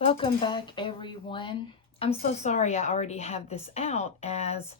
Welcome back, everyone. I'm so sorry I already have this out as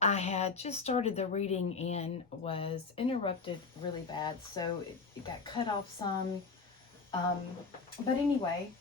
I had just started the reading and was interrupted really bad, so it got cut off some. Um, but anyway,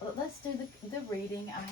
let's do the reading. Um,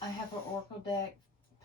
I have our oracle deck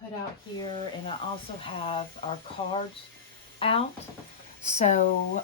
put out here, and I also have our cards out. So,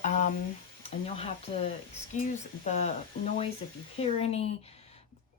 and you'll have to excuse the noise if you hear any.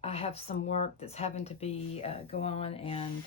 I have some work that's having to be go on, and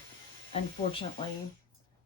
unfortunately,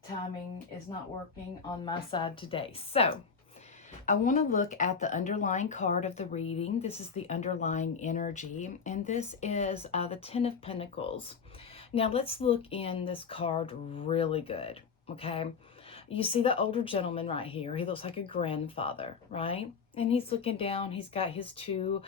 timing is not working on my side today. So, I want to look at the underlying card of the reading. This is the underlying energy, and this is the Ten of Pentacles. Now, let's look in this card really good, okay? You see the older gentleman right here. He looks like a grandfather, right? And he's looking down. He's got his two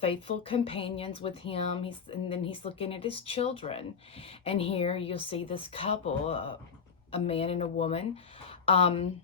faithful companions with him. And then he's looking at his children. And here you'll see this couple, a man and a woman. Um,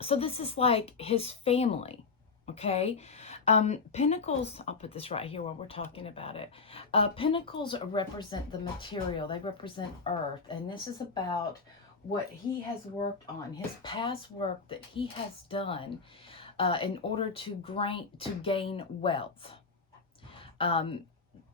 so this is like his family, okay? Pentacles, I'll put this right here while we're talking about it. Pentacles represent the material, they represent earth, and this is about what he has worked on, his past work that he has done in order to gain wealth.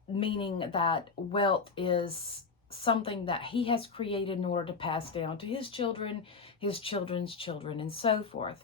Meaning that wealth is something that he has created in order to pass down to his children, his children's children, and so forth.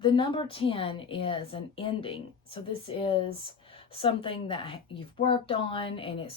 The number 10 is an ending. So this is something that you've worked on, and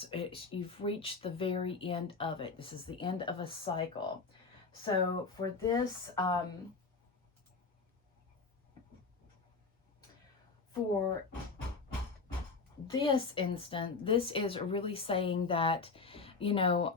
you've reached the very end of it. This is the end of a cycle. So for for this instant, this is really saying that, you know,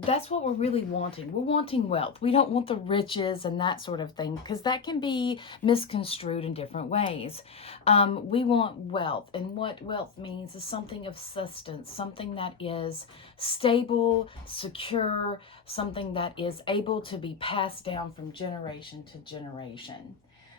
that's what we're really wanting. We're wanting wealth. We don't want the riches and that sort of thing, because that can be misconstrued in different ways. We want wealth, and what wealth means is something of substance, something that is stable, secure, something that is able to be passed down from generation to generation.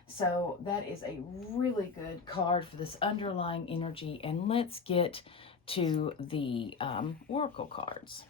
So that is a really good card for this underlying energy. And let's get to the oracle cards.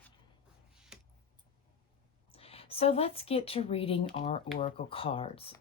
So let's get to reading our oracle cards.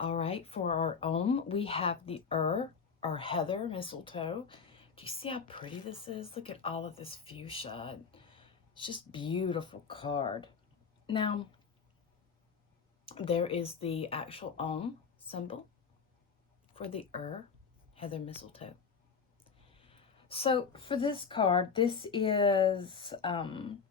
All right, for our we have the or heather mistletoe. Do you see how pretty this is? Look at all of this fuchsia. It's just beautiful card. Now, there is the actual symbol for the heather mistletoe. So for this card, this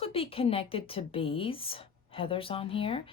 would be connected to bees. Heather's on here.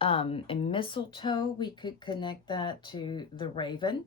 And mistletoe, we could connect that to the raven.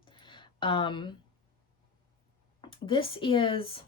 This is,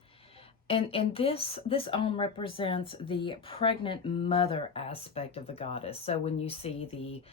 and this represents the pregnant mother aspect of the goddess. So when you see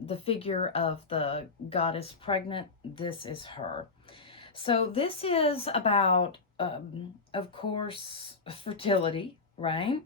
the figure of the goddess pregnant, this is her. So this is about, of course, fertility, right?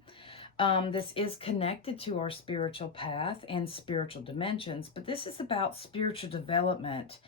This is connected to our spiritual path and spiritual dimensions, but this is about spiritual development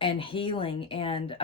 and healing, and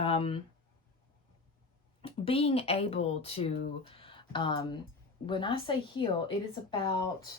being able to, when I say heal, it is about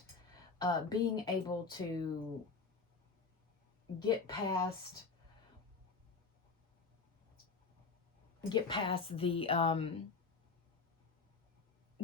being able to get past get past the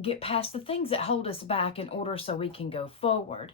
get past the things that hold us back in order so we can go forward.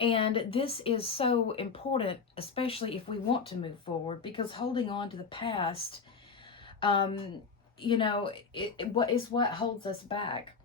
And this is so important, especially if we want to move forward, because holding on to the past, what holds us back.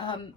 Um,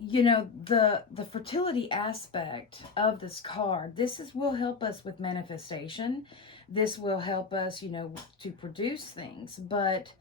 the fertility aspect of this card, will help us with manifestation. This will help us, to produce things. But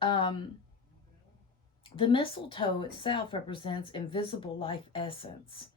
the mistletoe itself represents invisible life essence.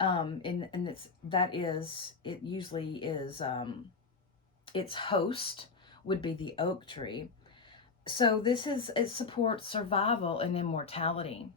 And it usually is, its host would be the oak tree. So it supports survival and immortality.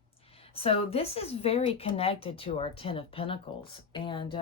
So this is very connected to our Ten of Pentacles. And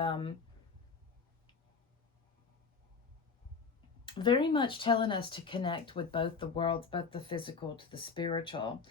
very much telling us to connect with both the worlds, both the physical to the spiritual,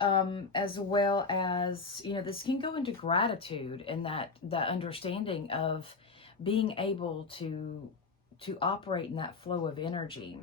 as well as, you know, this can go into gratitude and that understanding of being able to operate in that flow of energy.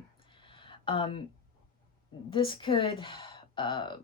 Um, this could uh,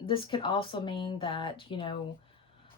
this could also mean that, you know,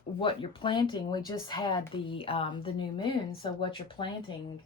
what you're planting. We just had the new moon, so what you're planting,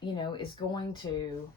you know, is going to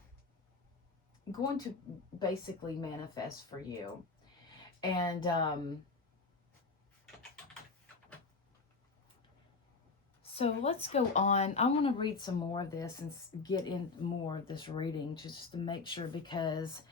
basically manifest for you. And so let's go on. I want to read some more of this and get in more of this reading just to make sure, because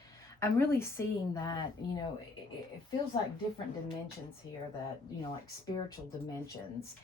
I'm really seeing that, you know, it feels like different dimensions here, that, you know, like spiritual dimensions,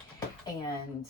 and,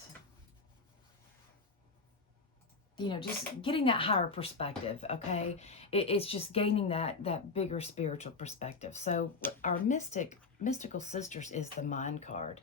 you know, just getting that higher perspective, okay? It's just gaining that bigger spiritual perspective. So our mystical sisters is the mind card.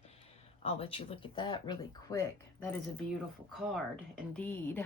I'll let you look at that really quick. That is a beautiful card indeed.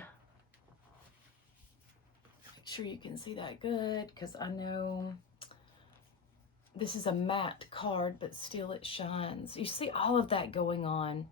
Make sure you can see that good, because I know this is a matte card, but still it shines. You see all of that going on.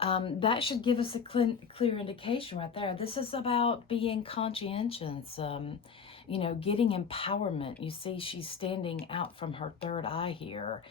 That should give us a clear indication right there. This is about being conscientious, you know, getting empowerment. You see she's standing out from her third eye here.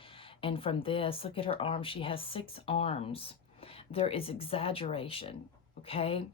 And from this, look at her arms. She has 6 arms. There is exaggeration, okay?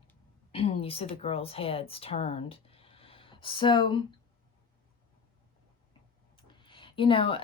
You see the girl's head's turned. So, you know,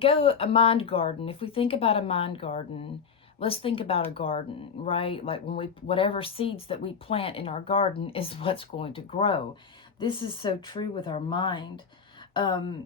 go a mind garden. If we think about a mind garden, let's think about a garden, right? Like when whatever seeds that we plant in our garden is what's going to grow. This is so true with our mind.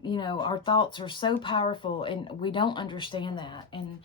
You know, our thoughts are so powerful, and we don't understand that. And,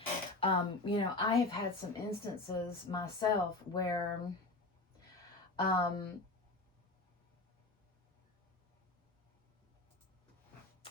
you know, I have had some instances myself where, um,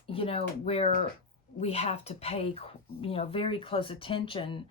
you know, where we have to pay, you know, very close attention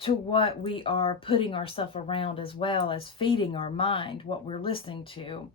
to what we are putting ourselves around, as well as feeding our mind what we're listening to.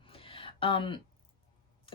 Um,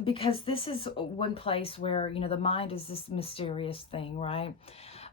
because this is one place where, you know, the mind is this mysterious thing, right?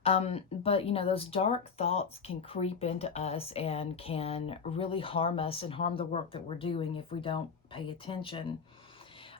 But, you know, those dark thoughts can creep into us and can really harm us and harm the work that we're doing if we don't pay attention.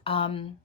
Um,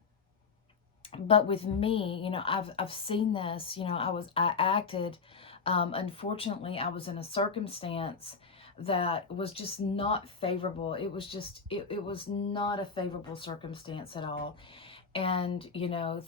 but with me, you know, I've seen this. You know, I acted. Unfortunately, I was in a circumstance that was just not favorable. It was just it was not a favorable circumstance at all. And, you know,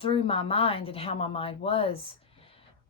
through my mind and how my mind was,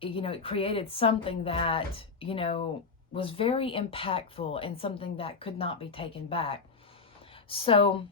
you know, it created something that, you know, was very impactful and something that could not be taken back. So,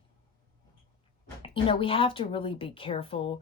you know, we have to really be careful,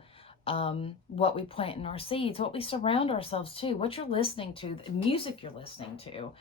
what we plant in our seeds, what we surround ourselves to, what you're listening to, the music you're listening to.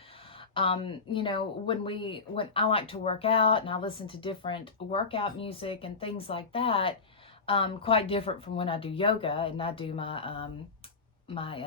You know, when I like to work out and I listen to different workout music and things like that, quite different from when I do yoga and I do my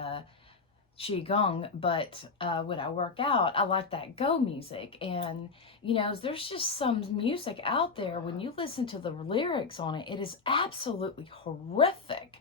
qigong. But when I work out, I like that go music. And, you know, there's just some music out there, when you listen to the lyrics on it, it is absolutely horrific.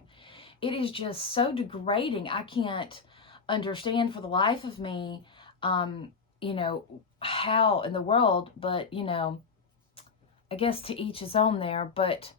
It is just so degrading. I can't understand for the life of me, you know, how in the world, but, you know, I guess to each his own there. But,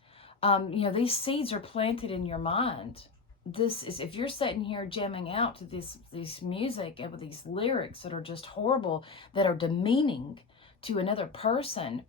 you know, these seeds are planted in your mind. This is, if you're sitting here jamming out to this music and with these lyrics that are just horrible, that are demeaning to another person,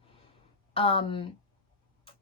um,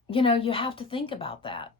you know, you have to think about that.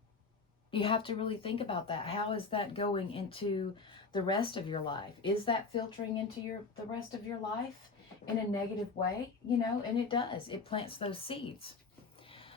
You have to really think about that. How is that going into the rest of your life? Is that filtering into the rest of your life in a negative way? You know, and it does. It plants those seeds.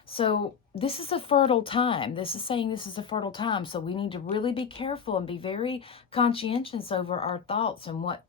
So this is a fertile time. This is saying this is a fertile time. So we need to really be careful and be very conscientious over our thoughts and what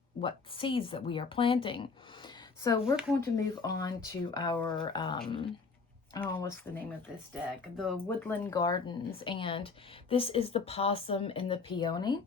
seeds that we are planting. So we're going to move on to our oh, what's the name of this deck? The Woodland Gardens. And this is the possum and the peony.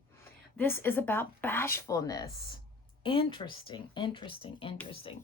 This is about bashfulness. Interesting, interesting, interesting.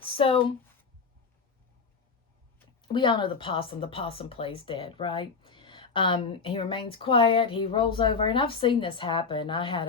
So we all know the possum. The possum plays dead, right? He remains quiet. He rolls over, and I've seen this happen. I had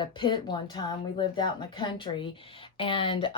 a pit one time. We lived out in the country, and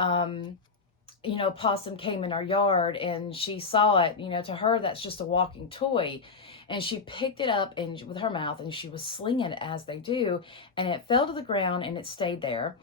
possum came in our yard, and she saw it. To her, that's just a walking toy. And she picked it up and with her mouth, and she was slinging it as they do, and it fell to the ground and it stayed there.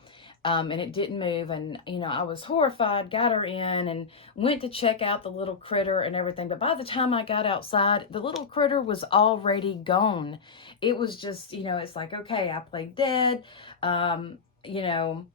And it didn't move. And I was horrified, got her in, and went to check out the little critter and everything. But by the time I got outside, the little critter was already gone. It was just, it's like, okay, I played dead. Um, you know,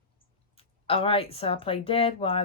all right, so I played dead while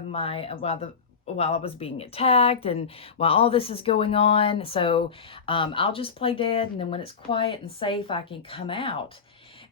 I was being attacked, and while all this is going on. So I'll just play dead, and then when it's quiet and safe, I can come out.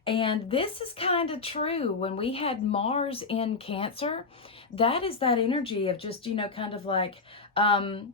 And this is kind of true. When we had Mars in Cancer, that is that energy of just, kind of like, um,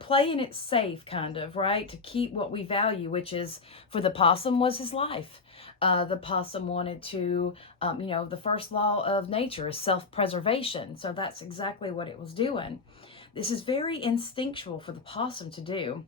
playing it safe, kind of, right? To keep what we value, which is, for the possum, was his life. The possum wanted to, the first law of nature is self preservation. So that's exactly what it was doing. This is very instinctual for the possum to do.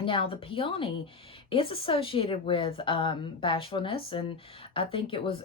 Now, the peony is associated with bashfulness, and I think it was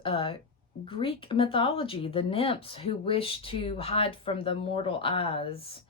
Greek mythology. The nymphs who wished to hide from the mortal eyes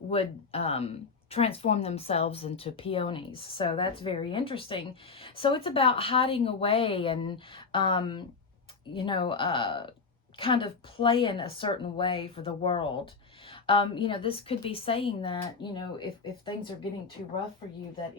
would transform themselves into peonies. So that's very interesting. So it's about hiding away and, um, you know, uh, kind of playing a certain way for the world. This could be saying that, if things are getting too rough for you, that,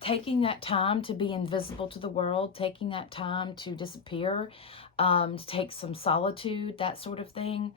taking that time to be invisible to the world, taking that time to disappear, to take some solitude, that sort of thing,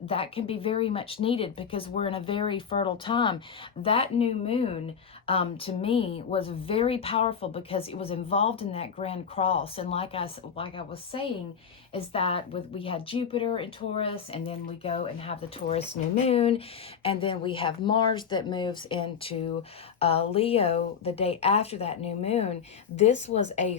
that can be very much needed because we're in a very fertile time. That new moon, to me, was very powerful because it was involved in that grand cross. And like I was saying, is that we had Jupiter in Taurus, and then we go and have the Taurus new moon, and then we have Mars that moves into Leo the day after that new moon. This was a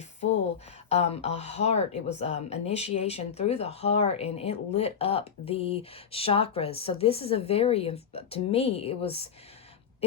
full a heart. It was initiation through the heart, and it lit up the chakras. So this is a very, to me, it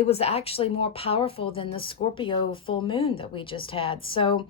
was actually more powerful than the Scorpio full moon that we just had. So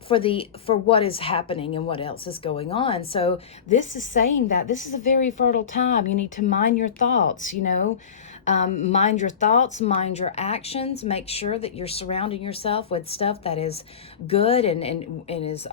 for what is happening and what else is going on. So this is saying that this is a very fertile time. You need to mind your thoughts, mind your thoughts, mind your actions. Make sure that you're surrounding yourself with stuff that is good and is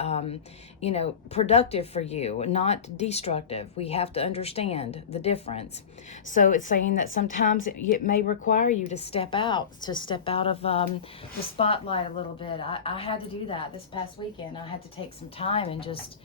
productive for you, not destructive. We have to understand the difference. So it's saying that sometimes it may require you to step out of the spotlight a little bit. I had to do that this past weekend. I had to take some time and just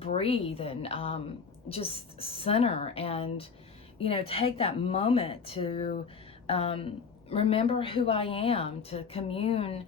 breathe and just center and take that moment to remember who I am, to commune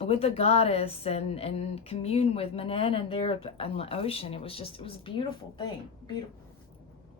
with the goddess and commune with Manan and there on the ocean. It was a beautiful thing. Beautiful.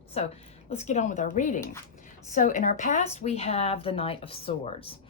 So let's get on with our reading. So in our past, we have the Knight of Swords.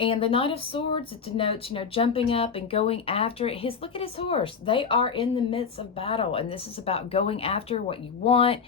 And the Knight of Swords, it denotes, jumping up and going after it. Look at his horse. They are in the midst of battle, and this is about going after what you want.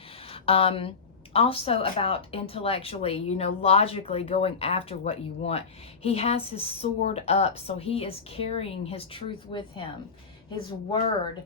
Also about intellectually, logically going after what you want. He has his sword up, so he is carrying his truth with him, his word.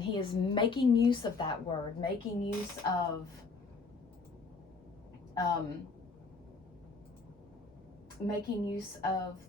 He is making use of that word, making use of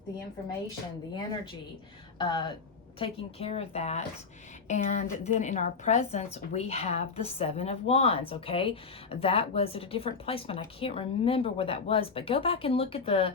the information, the energy, taking care of that. And then in our presence, we have the Seven of Wands, okay? That was at a different placement. I can't remember where that was, but go back and look at the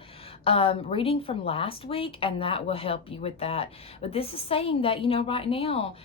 reading from last week, and that will help you with that. But this is saying that, right now,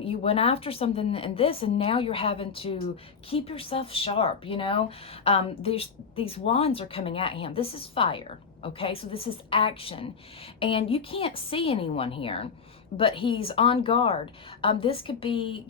you went after something and this, and now you're having to keep yourself sharp, these wands are coming at him. This is fire, okay? So this is action, and you can't see anyone here, but he's on guard. This could be,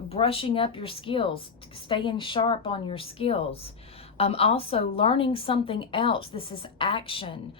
brushing up your skills, staying sharp on your skills. Also learning something else. This is action.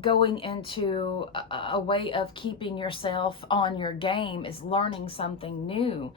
Going into a way of keeping yourself on your game is learning something new.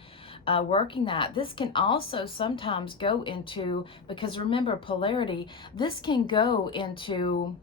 working that. This can also sometimes go into, because remember polarity, this can go into,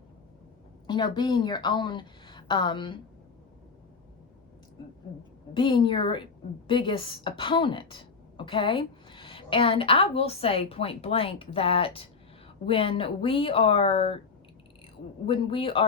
being your own, um, being your biggest opponent, okay? And I will say point blank that when we are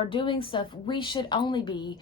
doing stuff, we should only be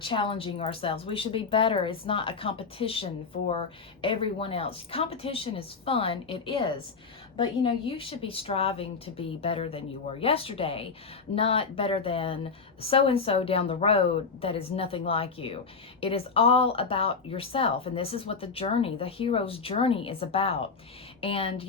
challenging ourselves. We should be better. It's not a competition for everyone else. Competition is fun, it is. But you should be striving to be better than you were yesterday, not better than so and so down the road that is nothing like you. It is all about yourself, and this is what the journey, the hero's journey, is about. And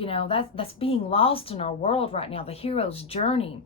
that's being lost in our world right now, the hero's journey,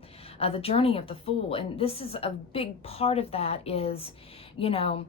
the journey of the fool. And this is a big part of that is, you know,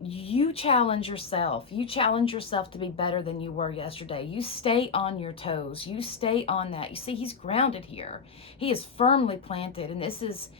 you challenge yourself. You challenge yourself to be better than you were yesterday. You stay on your toes. You stay on that. You see, he's grounded here. He is firmly planted, and this is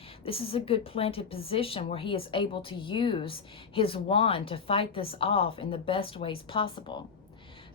a good planted position where he is able to use his wand to fight this off in the best ways possible.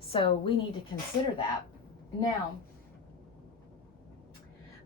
So we need to consider that. Now,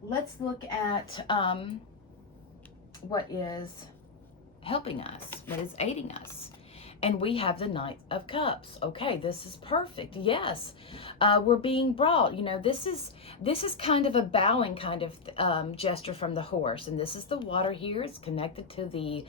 let's look at what is helping us, what is aiding us. And we have the Knight of Cups. Okay, this is perfect. Yes, we're being brought. This is kind of a bowing kind of gesture from the horse, and this is the water here. It's connected to the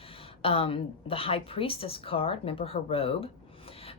High Priestess card. Remember her robe.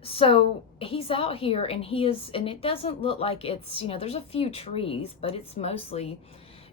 So he's out here, and it doesn't look like it's, there's a few trees, but it's mostly,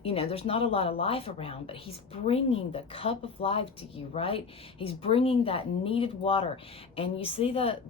there's not a lot of life around, but he's bringing the cup of life to you, right? He's bringing that needed water. And you see the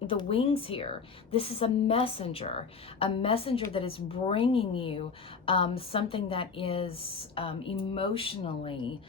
wings here. This is a messenger that is bringing you something that is emotionally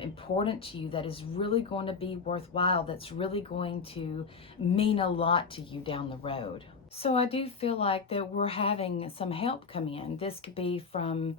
important to you, that is really going to be worthwhile, that's really going to mean a lot to you down the road. So I do feel like that we're having some help come in. This could be from,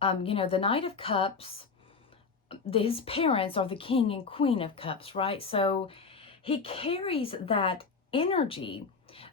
the Knight of Cups. His parents are the King and Queen of Cups, right? So he carries that energy,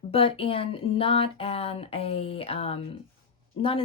but in not in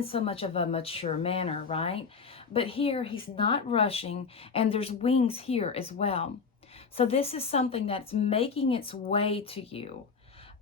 so much of a mature manner, right? But here he's not rushing, and there's wings here as well. So this is something that's making its way to you.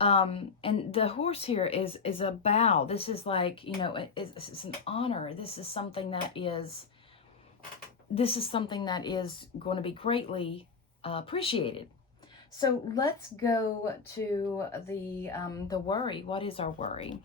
And the horse here is a bow. This is like, it's an honor. This is something that is going to be greatly appreciated. So let's go to the worry. What is our worry?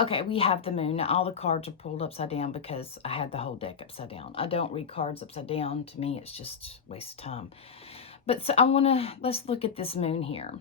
Okay, we have the moon. Now, all the cards are pulled upside down because I had the whole deck upside down. I don't read cards upside down. To me, it's just a waste of time. But so let's look at this moon here.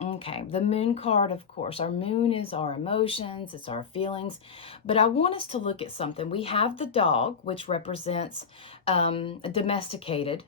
Okay, the moon card, of course. Our moon is our emotions, it's our feelings. But I want us to look at something. We have the dog, which represents a domesticated,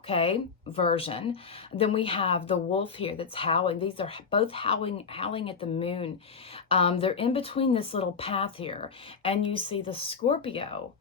okay, version. Then we have the wolf here that's howling. These are both howling at the moon. They're in between this little path here. And you see the Scorpio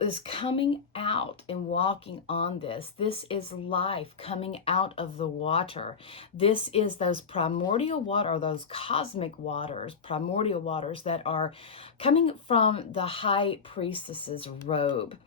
is coming out and walking on this. This is life coming out of the water. This is those primordial water, or those cosmic waters, primordial waters that are coming from the High Priestess's robe.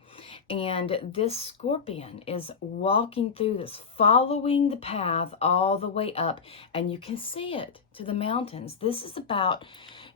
And this scorpion is walking through this, following the path all the way up, and you can see it to the mountains. This is about,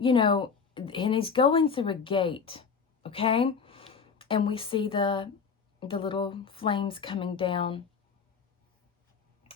and he's going through a gate, okay? And we see the little flames coming down.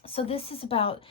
So this is about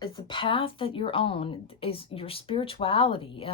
it's the path that you're on, is your spirituality.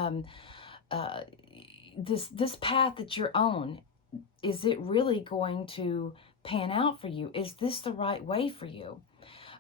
This path that you're on, is it really going to pan out for you? Is this the right way for you?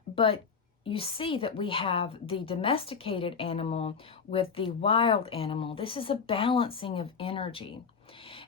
But you see that we have the domesticated animal with the wild animal. This is a balancing of energy.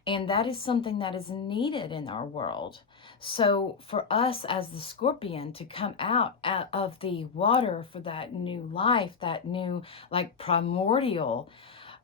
And that is something that is needed in our world. So for us as the scorpion to come out of the water for that new life, that new, like, primordial,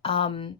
it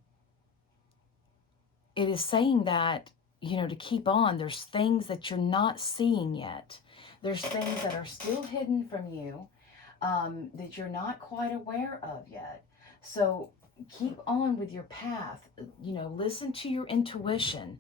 is saying that, to keep on. There's things that you're not seeing yet. There's things that are still hidden from you. that you're not quite aware of yet. So keep on with your path. Listen to your intuition.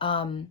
Um,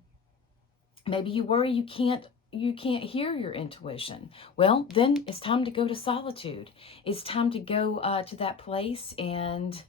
Maybe you worry you can't hear your intuition. Well, then it's time to go to solitude. It's time to go to that place and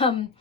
um,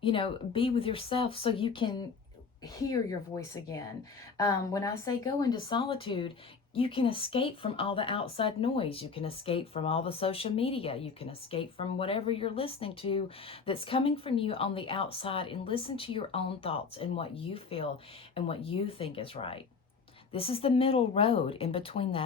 be with yourself so you can hear your voice again. When I say go into solitude, you can escape from all the outside noise. You can escape from all the social media. You can escape from whatever you're listening to that's coming from you on the outside, and listen to your own thoughts and what you feel and what you think is right. This is the middle road in between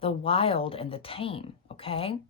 the wild and the tame, okay?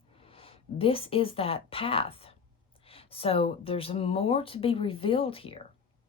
This is that path. So there's more to be revealed here.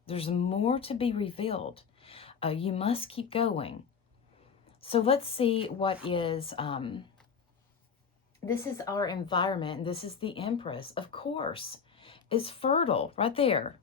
There's more to be revealed. You must keep going. So let's see what is. This is our environment, and this is the Empress. Of course, it's fertile right there.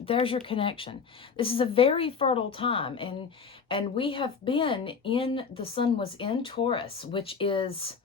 There's your connection. This is a very fertile time, and we have been in. The sun was in Taurus, which is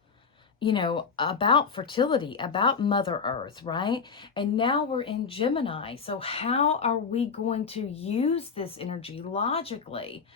about fertility, about Mother Earth, right? And now we're in Gemini. So, how are we going to use this energy logically?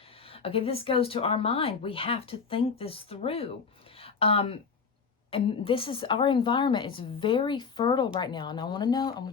Okay, this goes to our mind. We have to think this through. Um, and this is our environment is very fertile right now. And I want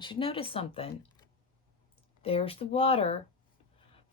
you to notice something. There's the water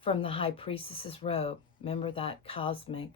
from the High Priestess's robe. Remember that cosmic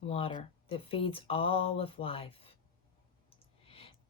water that feeds all of life.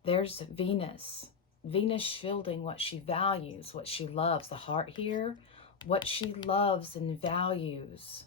There's Venus. Venus shielding what she values, what she loves. The heart here, what she loves and values.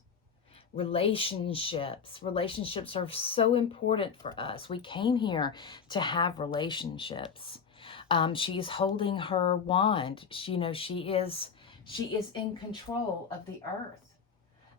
Relationships. Relationships are so important for us. We came here to have relationships. She is holding her wand. She is in control of the earth.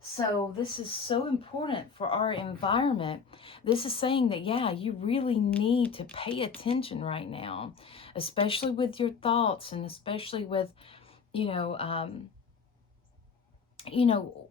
So this is so important for our environment. This is saying that, yeah, you really need to pay attention right now, especially with your thoughts, and especially with, you know, um,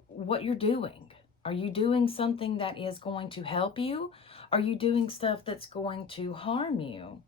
what you're doing. Are you doing something that is going to help you? Are you doing stuff that's going to harm you?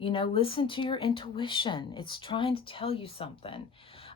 Listen to your intuition. It's trying to tell you something.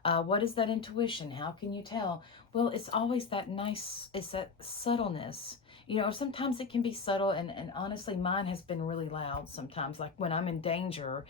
What is that intuition? How can you tell? Well, it's always it's that subtleness. Or sometimes it can be subtle, and honestly, mine has been really loud sometimes. Like when I'm in danger,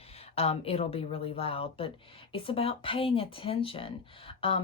it'll be really loud. But it's about paying attention.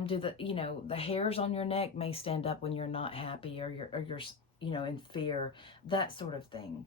Do the hairs on your neck may stand up when you're not happy, or you're in fear, that sort of thing.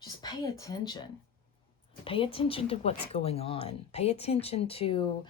Just pay attention. Pay attention to what's going on. Pay attention to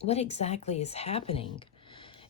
what exactly is happening.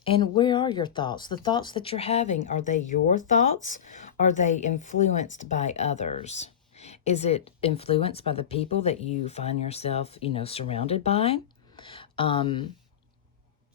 And where are your thoughts? The thoughts that you're having, are they your thoughts? Are they influenced by others? Is it influenced by the people that you find yourself, surrounded by?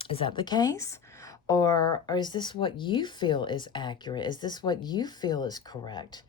Is that the case? Or is this what you feel is accurate? Is this what you feel is correct?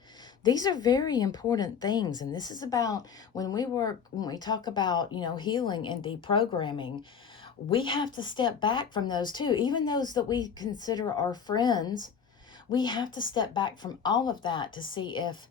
These are very important things. And this is about when we talk about, healing and deprogramming, we have to step back from those too. Even those that we consider our friends, we have to step back from all of that to see if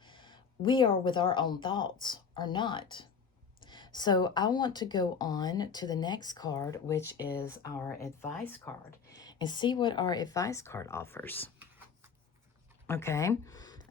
we are with our own thoughts or not. So I want to go on to the next card, which is our advice card, and see what our advice card offers. Okay.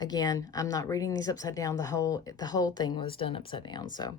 Again, I'm not reading these upside down. The whole thing was done upside down. So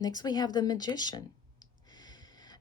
next we have the Magician.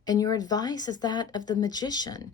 And your advice is that of the magician.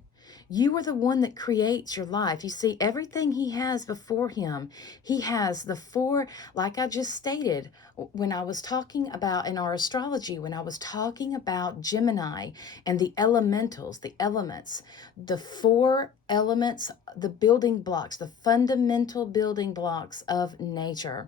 You are the one that creates your life. You see, everything he has before him, he has the four, like I just stated, when I was talking about in our astrology, when I was talking about Gemini and the elementals, the elements, the four elements, the building blocks, the fundamental building blocks of nature.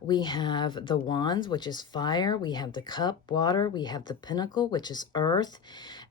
We have the wands, which is fire. We have the cup, water. We have the pentacle, which is earth.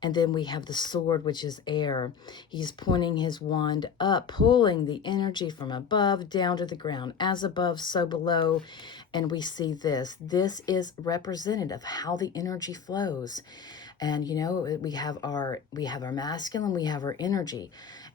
And then we have the sword, which is air. He's pointing his wand up, pulling the energy from above down to the ground. As above, so below. And we see this. This is representative of how the energy flows. And, we have our masculine, we have our energy.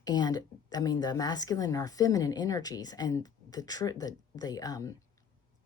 And, the masculine and our feminine energies. And the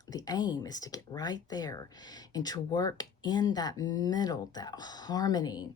The aim is to get right there and to work in that middle, that harmony.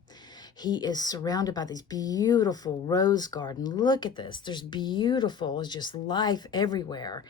He is surrounded by these beautiful rose garden. Look at this. There's beautiful, it's just life everywhere.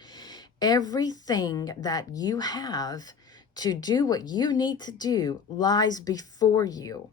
Everything that you have to do what you need to do lies before you.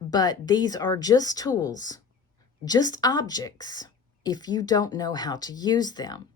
But these are just tools, just objects, if you don't know how to use them.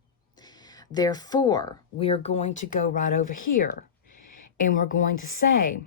Therefore, we are going to go right over here and we're going to say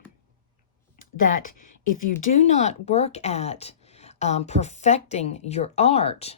that if you do not work at perfecting your art,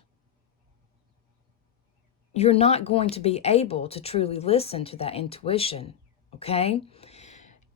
you're not going to be able to truly listen to that intuition, okay?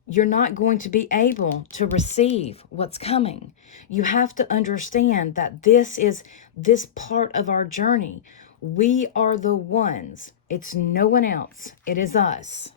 You're not going to be able to receive what's coming. You have to understand that this is this part of our journey. We are the ones. It's no one else. It is us.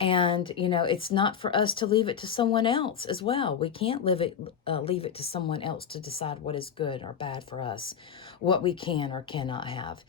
And, you know, it's not for us to leave it to someone else as well. We can't leave it to someone else to decide what is good or bad for us, what we can or cannot have.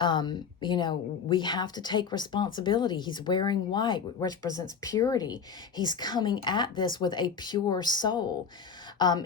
You know, we have to take responsibility. He's wearing white, which represents purity. He's coming at this with a pure soul.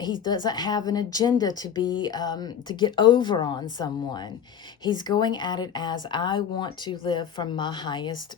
He doesn't have an agenda to be to get over on someone. He's going at it as, I want to live from my highest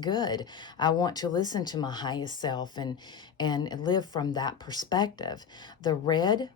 good. I want to listen to my highest self and live from that perspective. The red,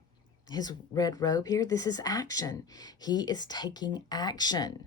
his red robe here, this is action. He is taking action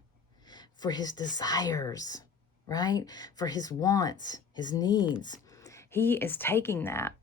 for his desires, right? For his wants, his needs. He is taking that.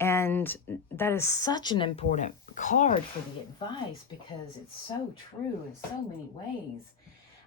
And that is such an important card for the advice because it's so true in so many ways.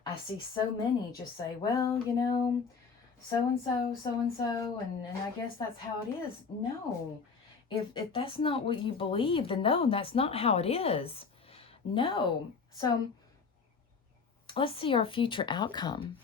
I see so many just say, well, you know, so-and-so, so-and-so, and I guess that's how it is. No. If that's not what you believe, then no, that's not how it is. No. So let's see our future outcome.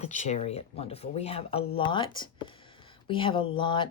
The Chariot. Wonderful. We have a lot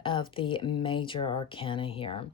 of the major arcana here.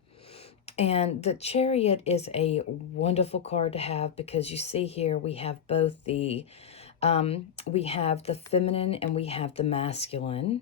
And the Chariot is a wonderful card to have because you see here we have both the we have the feminine and we have the masculine.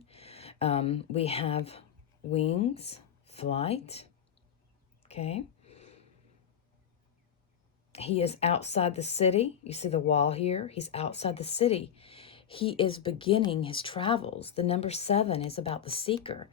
We have wings, flight. Okay. He is outside the city. You see the wall here? He's outside the city. He is beginning his travels. The number 7 is about the seeker,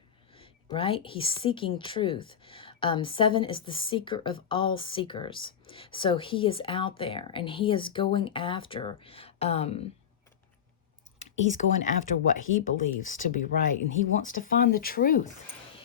right? He's seeking truth. 7 is the seeker of all seekers. So he is out there and he is going after what he believes to be right. And he wants to find the truth.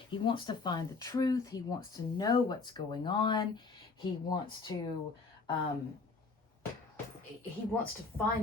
He wants to find the truth. He wants to know what's going on. He wants to find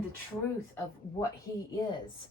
the truth of what he is.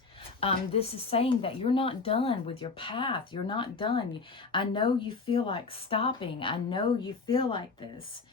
This is saying that you're not done with your path. You're not done. I know you feel like stopping. I know you feel like this,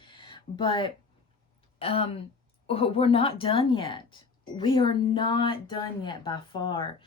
but we're not done yet. We are not done yet by far.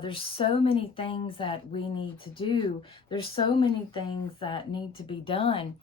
There's so many things that we need to do. There's so many things that need to be done.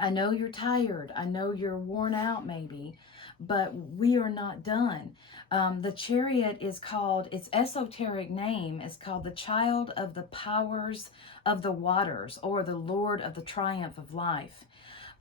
I know you're tired. I know you're worn out maybe, but we are not done. The Chariot is called, its esoteric name is called the Child of the Powers of the Waters, or the Lord of the Triumph of Life.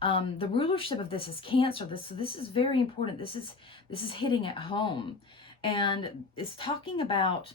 The rulership of this is Cancer. So this is very important. This is hitting at home, and it's talking about,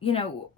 you know,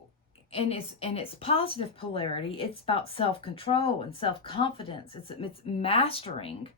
and its positive polarity. It's about self-control and self-confidence. It's mastering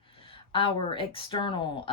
our external,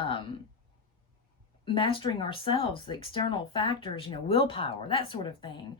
mastering ourselves, the external factors. You know, willpower, that sort of thing.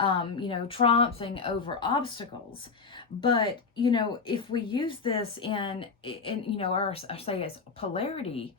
You know, triumphing over obstacles. But, you know, if we use this in you know, our say as polarity,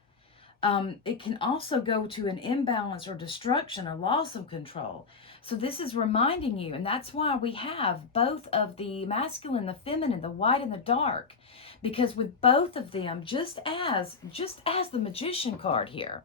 it can also go to an imbalance or destruction or loss of control. So this is reminding you, and that's why we have both of the masculine, the feminine, the white and the dark, because with both of them, just as the Magician card here,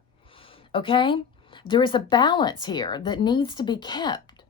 okay, there is a balance here that needs to be kept.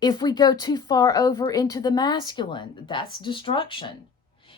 If we go too far over into the masculine, that's destruction.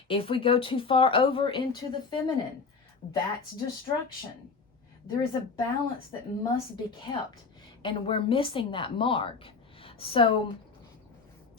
If we go too far over into the feminine, that's destruction. There is a balance that must be kept. and we're missing that mark. So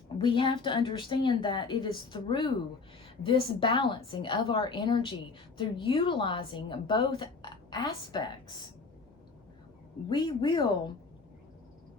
we have to understand that it is through this balancing of our energy, through utilizing both aspects, we will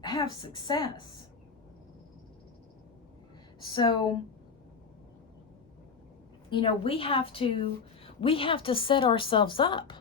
have success. So, you know, we have to set ourselves up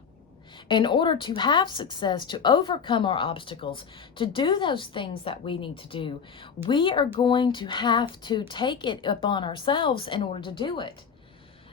in order to have success, to overcome our obstacles, to do those things that we need to do. We are going to have to take it upon ourselves in order to do it.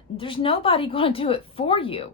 There's nobody going to do it for you.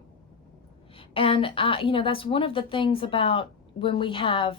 And, you know, that's one of the things about when we have,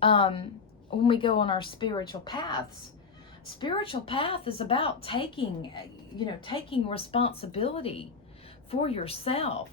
when we go on our spiritual paths. Spiritual path is about taking, you know, taking responsibility for yourself,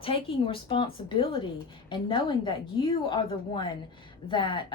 taking responsibility and knowing that you are the one that,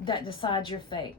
that decides your fate.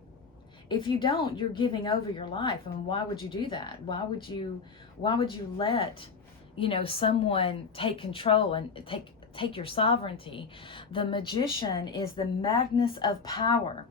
If you don't, you're giving over your life. I mean, why would you do that? Why would you let, you know, someone take control and take your sovereignty? The magician is the Magnus of power.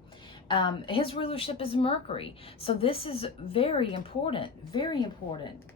His rulership is Mercury. So this is very important,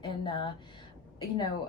and, you know,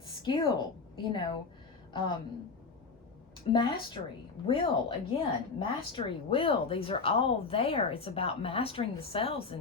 skill, you know, mastery, will, again, mastery, will, these are all there. It's about mastering the self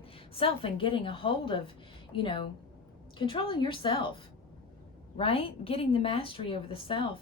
and getting a hold of, you know, controlling yourself, right? Getting the mastery over the self.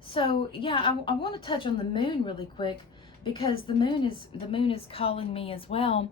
So yeah, I want to touch on the moon really quick, because the moon is calling me as well,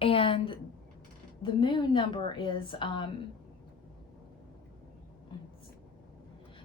and the moon number is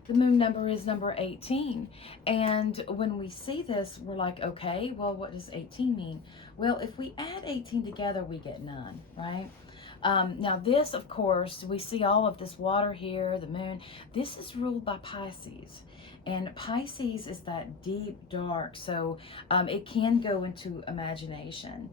the moon number is number 18. And when we see this, we're like, okay, well, what does 18 mean? Well, if we add 18 together, we get 9, right? Now this, of course, we see all of this water here, the moon. This is ruled by Pisces. And Pisces is that deep, dark, so it can go into imagination.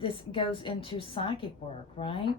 This goes into psychic work, right?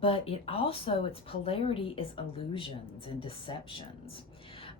But it also, its polarity is illusions and deceptions.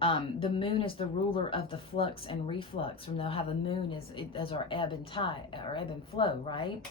The moon is the ruler of the flux and reflux. We know how the moon is our ebb and tide, our ebb and flow, right?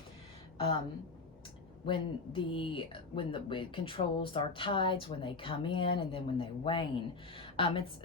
When it controls our tides, when they come in and then when they wane. It's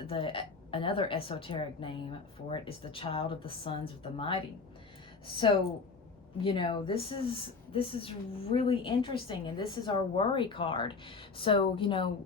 another esoteric name for it is the child of the sons of the mighty. So, you know, this is really interesting, and this is our worry card. So, you know,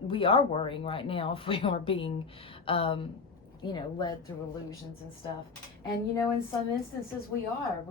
we are worrying right now if we are being, you know, led through illusions and stuff. And, you know, in some instances we are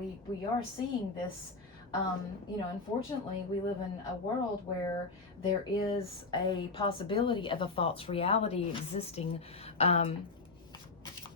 seeing this. You know, unfortunately, we live in a world where there is a possibility of a false reality existing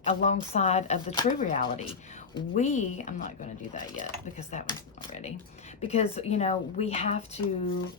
alongside of the true reality. I'm not going to do that yet because that one's not ready. Because, you know, we have to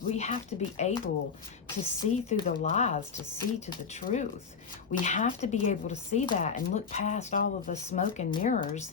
be able to see through the lies, to see to the truth. We have to be able to see that and look past all of the smoke and mirrors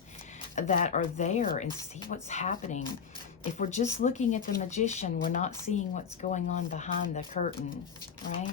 that are there and see what's happening. If we're just looking at the magician, we're not seeing what's going on behind the curtain, right?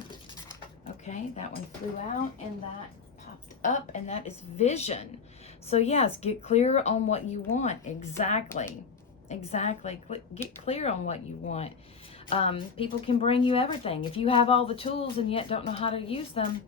Okay, that one flew out and that popped up, and that is vision. So yes, get clear on what you want. Exactly. Get clear on what you want. People can bring you everything. If you have all the tools and yet don't know how to use them,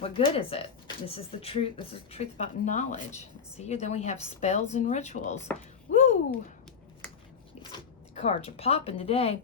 what good is it? This is the truth. This is the truth about knowledge. Let's see here. Then we have spells and rituals. Woo! These cards are popping today.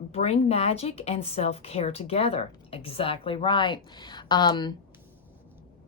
Bring magic and self-care together. Exactly right. And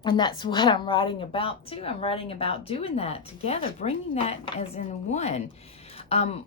that's what I'm writing about too. I'm writing about doing that together, bringing that as in one.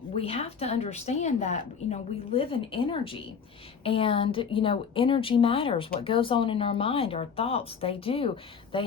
We have to understand that, you know, we live in energy, and, you know, energy matters. What goes on in our mind, our thoughts, they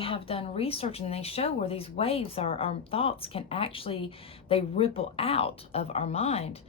have done research, and they show where these waves, our thoughts can actually, they ripple out of our mind.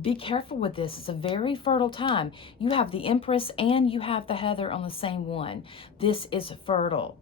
Be careful with this. It's a very fertile time. You have the Empress and you have the Heather on the same one. This is fertile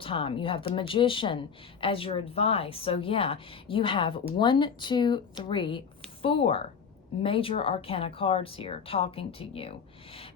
time. You have the Magician as your advice. So yeah, you have 1, 2, 3, 4 major arcana cards here talking to you.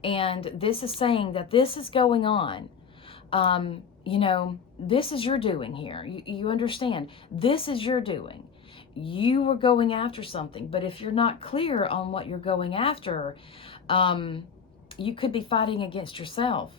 And this is saying that this is going on. You know, this is your doing here. You understand? This is your doing. You were going after something, but if you're not clear on what you're going after, you could be fighting against yourself.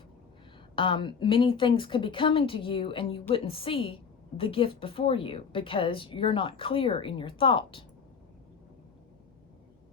Many things could be coming to you and you wouldn't see the gift before you because you're not clear in your thought.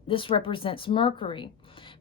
This represents Mercury.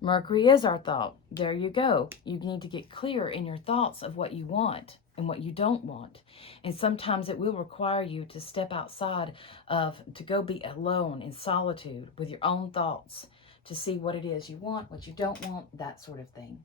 Mercury is our thought. There you go. You need to get clear in your thoughts of what you want and what you don't want. And sometimes it will require you to step outside to go be alone in solitude with your own thoughts to see what it is you want, what you don't want, that sort of thing.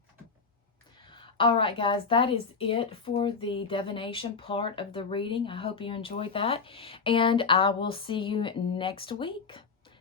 All right, guys, that is it for the divination part of the reading. I hope you enjoyed that. And I will see you next week.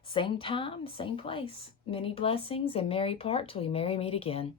Same time, same place. Many blessings and merry part till we merry meet again.